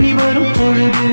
மின்னி வரும் பொழுது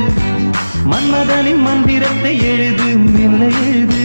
மன்மதனின் மந்திரத்தை எழுது மெல்ல எழுது.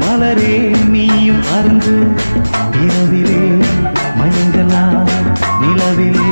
மலரே நீயும் அருந்து இரவிலே மயங்கலாம் நிலவிலே.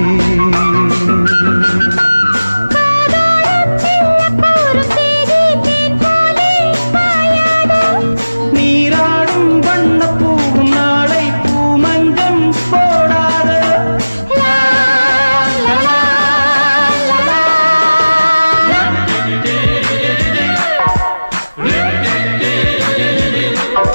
நீராடும் வண்ண பூவும் நாளை பூமஞ்சம் போடாத.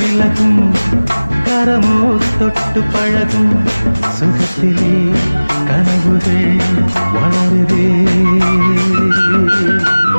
விலகும் கரமோ தொட்டு பழகும் சுகத்திலே கனவுகள் வளருதே.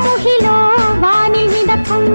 முகிலோ வானில் மிதக்கும்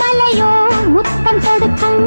மலையோ முத்தம் தொடுக்கும்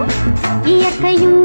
இயற்கையும்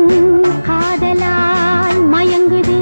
காதலால் மயங்குது.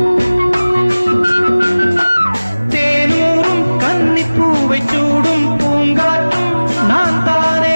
தேனூரும் கன்னிப்பூவை சூடும் பூங்காற்றும் நான் தானே.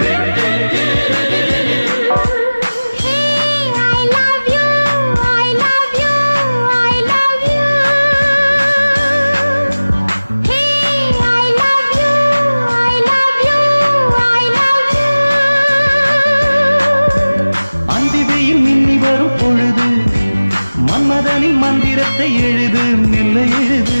மன்மதனின் மந்திரத்தை எழுது மெல்ல எழுது.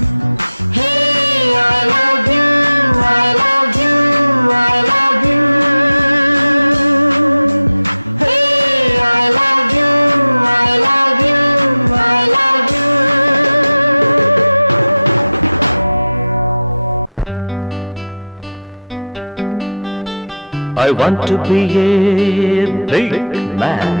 I want to be a big man.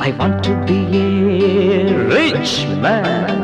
I want to be a rich man.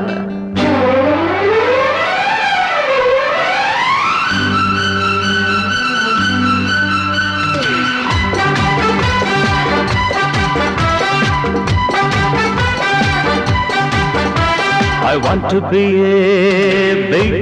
I want to be a big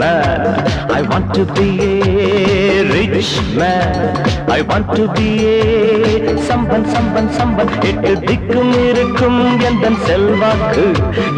man. I want to be a rich man. I want to be a someone. எட்டு திக்கும் இருக்கும் எந்தன் செல்வாக்கு,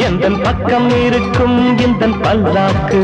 எந்தன் பக்கம் இருக்கும் எந்தன் பல்லாக்கு.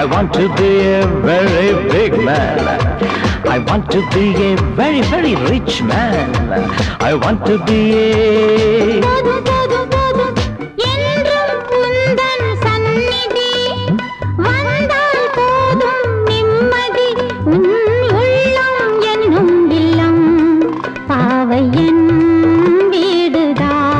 I want to be a very big man. I want to be a very, very rich man. I want to be a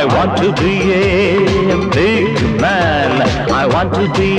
I want to be a big man. I want to be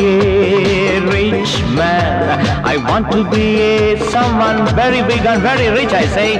a rich man. I want to be a someone very big and very rich, I say.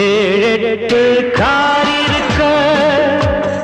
ஏழெட்டு car இருக்க,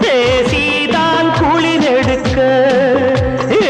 பேசிதான் குளிரெடுக்க.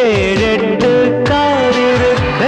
ஏழெட்டு car இருக்க,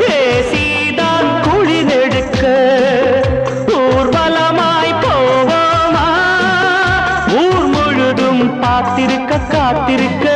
பேசிதான் குளிரெடுக்க. ஊர்வலமாய் போவோமா, ஊர் முழுதும் பார்த்திருக்க காத்திருக்க.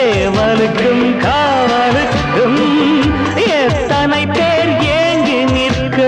ஏவலுக்கும் காவலுக்கும் எத்தனை பேர் ஏங்கி நிற்க.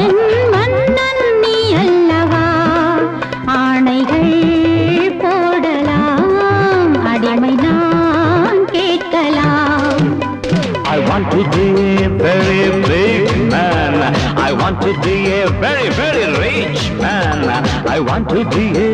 என் மன்னன் நீ அல்லவா, ஆணைகள் போடலாம், அடிமை நான் கேட்கலாம். I want to be a very big man. I want to be a very, very rich man. I want to be a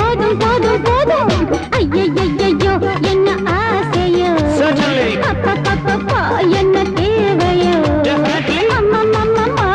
போதும் போதும் போதும், ஐயையையோ என்ன ஆசையோ. Certainly. அப்பப்பப்பா என்ன தேவையோ. Definitely. அம்மம்மம்மம்மா,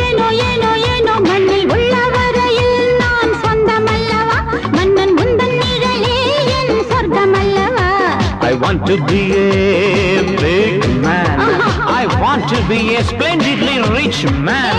ஏனோ ஏனோ ஏனோ மண்ணில் உள்ள வரையில் நான் சொந்தமல்லவா, மன்னன் முந்தன் நிழலே என் சொர்க்கமல்லவா. I want to be a big man. I want to be a splendidly rich man.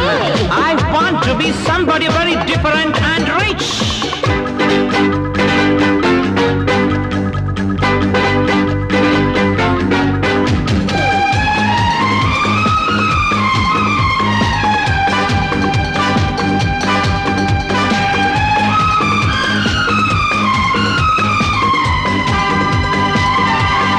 I want to be somebody very different and rich.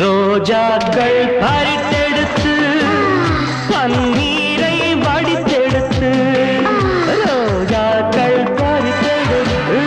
ரோஜாக்கள் பறித்தெடுத்து பன்னீரை வடித்தெடுத்து. ரோஜாக்கள் பறித்தெடுத்து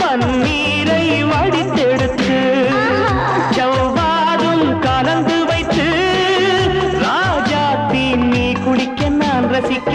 பன்னீரை வடித்தெடுத்து. செவ்வாதும் கலந்து வைத்து ராஜாத்தி நீ குடிக்க நான் ரசிக்க.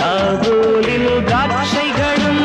காதோலில் திராட்சைகளும்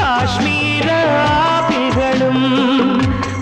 காஷ்மீர ஆப்பிள்களும்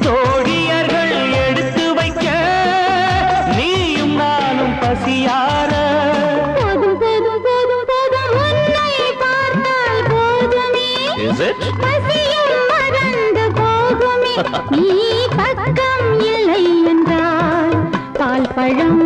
தோழியர்கள் எடுத்து வைக்க. நீயும் நானும் பசியார. போதும் போதும் போதும் போதும், உன்னை பார்த்தால் போதுமே. Is it? பசியும் மறந்து போகுமே. நீ பக்கம் இல்லை என்றால் பால் பழம்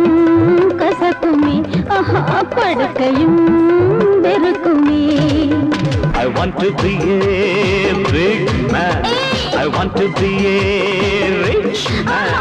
கசக்குமே. ஆஹா, படுக்கையும் வெறுக்குமே. I want to be a big man. I I want to be a rich man.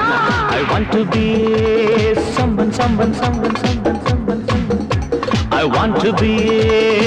I want to be a someone. I want to be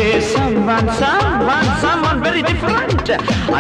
a someone very different.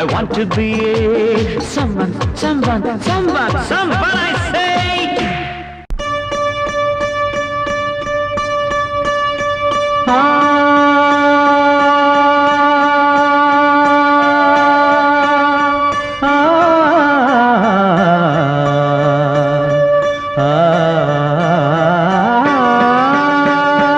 I want to be a someone, I say.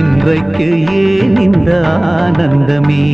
இன்றைக்கு ஏன் இந்த ஆனந்தமே,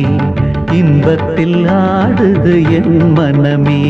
இன்பத்தில் ஆடுது என் மனமே,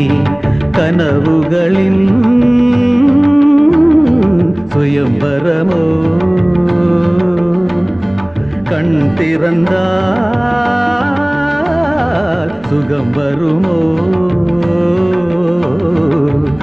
கனவுகளின் சுயம்பரமோ, கண் திறந்தால் சுகம் வருமோ.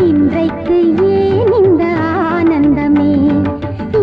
இன்றைக்கு ஏன் இந்த ஆனந்தமே,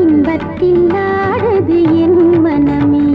இன்பத்தில் ஆடுது என் மனமே.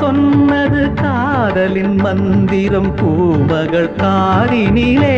சொன்னது காதலின் மந்திரம் பூமகள் காரினிலே,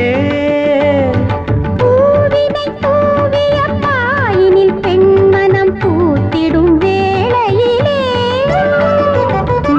பூவினை தூவிய பாயினில் பெண்மனம் பூத்திடும் வேளையிலே,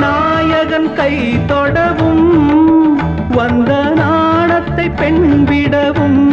நாயகன் கை தொடவும் வந்த நாணத்தை பெண் விடவும்,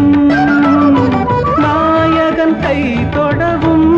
நாயகன் கை தொடவும்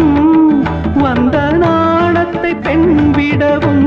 வந்த நாணத்தை பெண் விடவும்,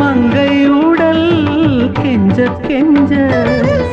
மங்கை உடல் கெஞ்ச கெஞ்ச,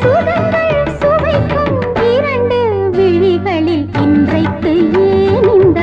சுகங்கள் சுவைக்கும் இரண்டு விழிகளில் இன்றைக்கு ஏன் இந்த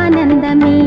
ஆனந்தமே,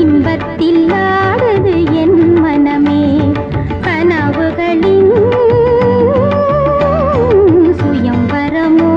இன்பத்தில் ஆடுது என் மனமே, கனவுகளின் சுயம்பரமோ,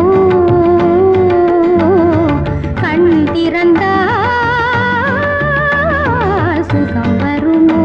கண் திறந்தால் சுகம் வருமோ.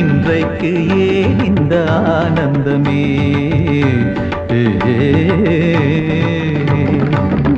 இன்றைக்கு ஏன் இந்த ஆனந்தமே,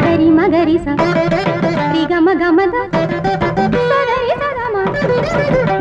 கரி மகரி சரி கம கமத சரி சகம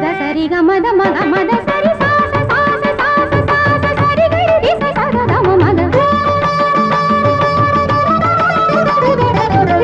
தசரி கமத மக மத சரி சாச சாச சாச சாச சரி கரி ச சகம மத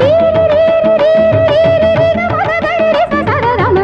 ரீ ரீ ரீ ரீ ரீ மத கரி ச சகம.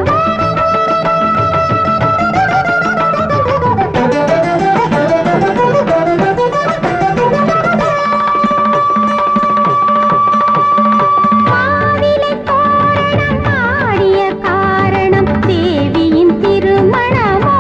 மாவிலை தோரணம் ஆடிய காரணம் தேவியின் திருமணமோ,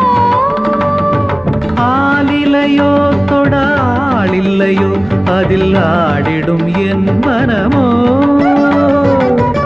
ஆளிலையோ தொடாளில்லையோ அதில் ஆடிடும் என் மனமோ,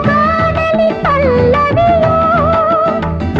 காதலி பல்லவியோ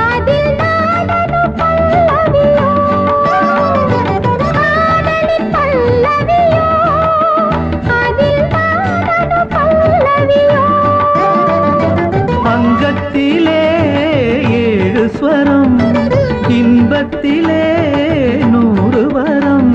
அதில் நாடனு பல்லவியோ, காதலி பல்லவியோ அதில் நாடனு பல்லவியோ. அங்கத்திலே ஏழு ஸ்வரம், இன்பத்திலே 100 வரம்,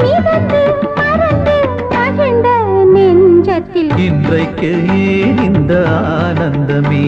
மிதந்து மறந்து மகிழ்ந்த நெஞ்சத்தில் இன்றைக்கு ஏன் இந்த ஆனந்தமே,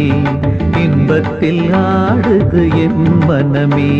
இன்பத்தில் ஆடுது என் மனமே,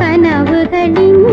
கனவுகளின்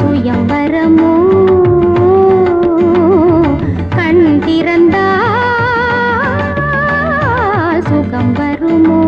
சுயம்பரமோ, கண் திறந்தால் சுகம் வருமோ.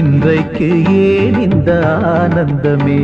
இன்றைக்கு ஏன் இந்த ஆனந்தமே.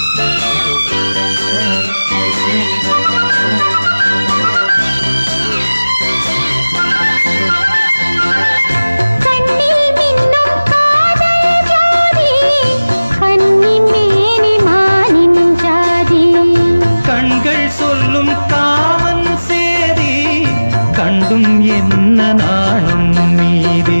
கண்டும் என்ன நாணம் மீதே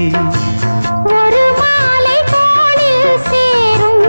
ஒரு மாலை தோளில் சேரும்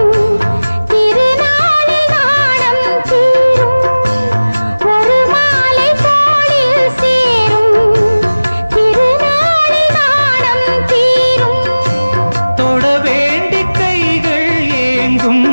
திருநாளில் நாணம் தீரும் ஒரு மாலை தோளில் சேரும் திருநாளில் நாணம் தீரும் தொட வேண்டி கைகள் ஏங்கும்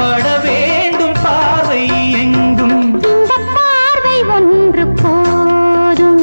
பட வேண்டும் பார்வை எங்கும் இந்த பார்வை ஒன்று போதும்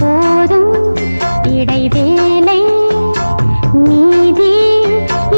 போதும் இடைவேளை நீதி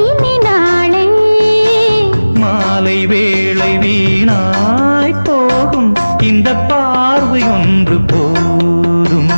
இனி நாளை மாலை வேளை வீணாய் போகும் இந்த பார்வை ஒன்று போதும்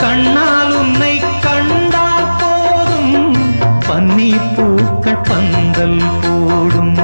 கண்ணால் உன்னை கண்டால் போதும் பன்னி பூக்கள் பந்தல் போடும்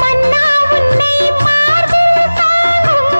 மன்னா உன்னை மார்பில் தாங்கும்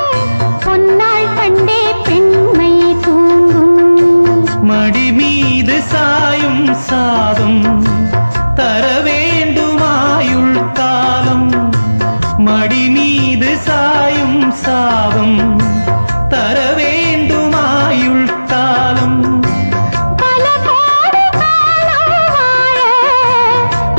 பொன்னாள் கண்டே பெண்மை தூங்கும் மடி மீது சாயும் சாதம் தர வேண்டுமாயுள் காலம் மடி மீது சாயும் சாதம்